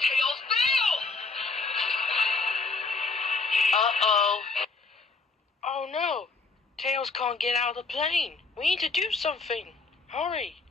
Tails, bail! Uh-oh. Oh no. Tails can't get out of the plane. We need to do something. Hurry.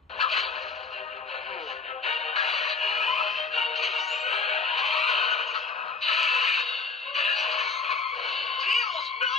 Tails, no!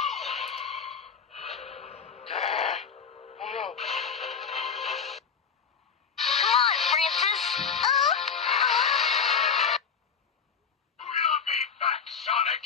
Oh no. Come on, Francis. We'll be back, Sonic.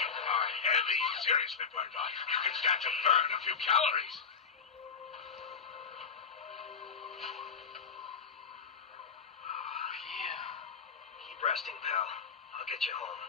You are heavy. Seriously, Birdbot. You can stand to burn a few calories. Yeah. Keep resting, pal. I'll get you home.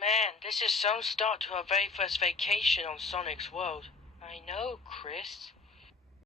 Man, this is some start to our very first vacation on Sonic's World. I know, Chris.